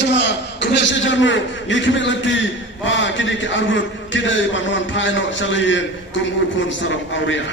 cuma Indonesia jamu ngikmit lagi pa kini ke arut kini panuan paino salian kumupun sarang auria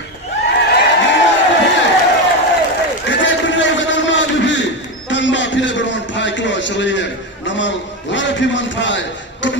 kita beliau kenal lebih tanpa pilih panuan pai kilo salian nama larapi mantai kun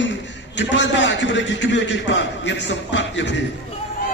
kipada kepada kipa yang sempat ya pi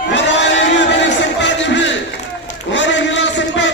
warai ini sempat ya pi warai ini sempat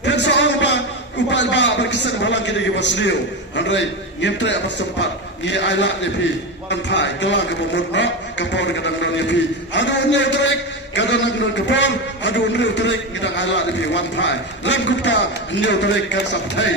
dan soal apa upaya ba berkesan balang kita ke Basrio andai ngemtre apa sempat ni ailak ni pi mantai kelang ke bomot kapal kadang-kadang ni pi ada unil trek kadang-kadang kapal ada unil trek kita ailak ni pi mantai lam kupta unil trek kan sabtai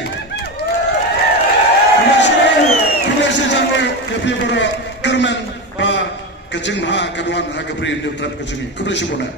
Indonesia jamu ya pi bro kerman ba kecing ha kadwan ha kapri unil trek kecing kubli sibona